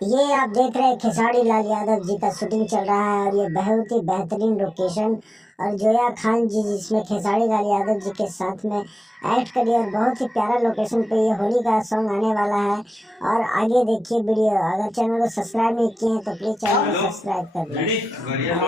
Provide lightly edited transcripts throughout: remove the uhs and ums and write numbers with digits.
ये आप देख रहे हैं खेसारी लाल यादव जी का शूटिंग चल रहा है और ये बहुत ही बेहतरीन लोकेशन और जोया खान जी जिसमें खेसारी लाल यादव जी के साथ में एक्ट करी और बहुत ही प्यारा लोकेशन पे ये होली का सॉन्ग आने वाला है। और आगे देखिए वीडियो, अगर चैनल को सब्सक्राइब नहीं किए हैं तो प्लीज चैनल को सब्सक्राइब कर लें।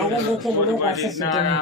आगे देखिए वीडियो कैसे शूटिंग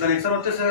कनेक्शन होते से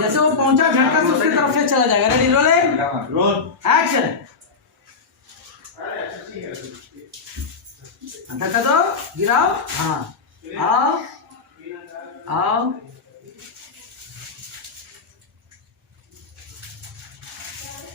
जैसे वो पहुंचा झटका से उसकी तरफ से चला जाएगा। Ready rolling roll action. धक्का दो, गिराओ, हाँ आओ आओ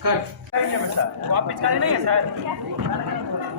कट। वो आप पिचकारी नहीं है सर,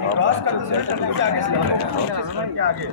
क्रॉस करते से आगे से आगे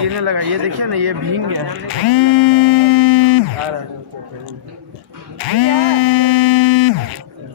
गिरने लगा। ये देखिए ना, ये भींग गया।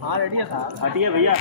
हाँ रेडी है साहब, हटिए भैया।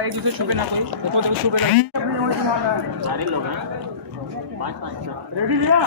एक दूसरे छुपे ना, कोई देखो देखो छुपे सारे लोग हैं। 5-5 रेडी भैया।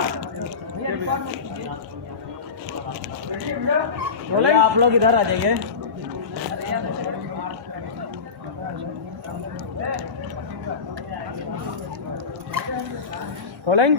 बोले आप लोग इधर आ जाएंगे। Rolling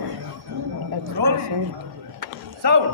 sound.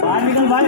बाहर निकल, बाहर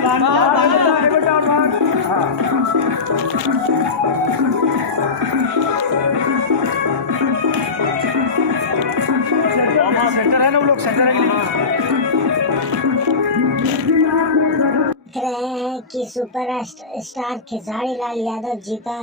सेंटर है ना, वो लोग सेंटर है देख रहे हैं कि सुपर स्टार खेसारी लाल यादव जी का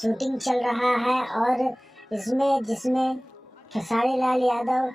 शूटिंग चल रहा है और जिसमें खेसारी लाल यादव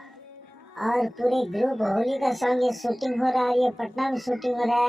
और पूरे ग्रुप होली का सॉन्ग ये शूटिंग हो रहा है। ये पटना में शूटिंग हो रहा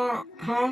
है।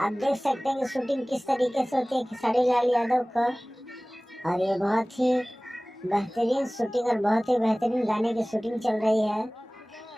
आप देख सकते हैं कि शूटिंग किस तरीके से होती है खेसारी लाल यादव का। और ये बहुत ही बेहतरीन शूटिंग और बहुत ही बेहतरीन गाने की शूटिंग चल रही है।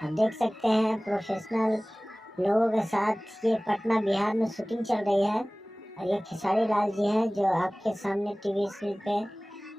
आप देख सकते हैं प्रोफेशनल लोगों के साथ ये पटना बिहार में शूटिंग चल रही है। और ये खेसारी लाल जी हैं जो आपके सामने टीवी स्क्रीन पे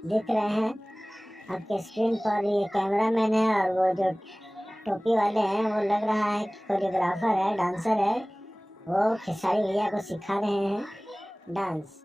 दिख रहे हैं। आपके स्क्रीन पर ये कैमरामैन है और वो जो टोपी वाले हैं वो लग रहा है कि कोरियोग्राफर है, डांसर है। वो खेसारी भैया को सिखा रहे हैं डांस।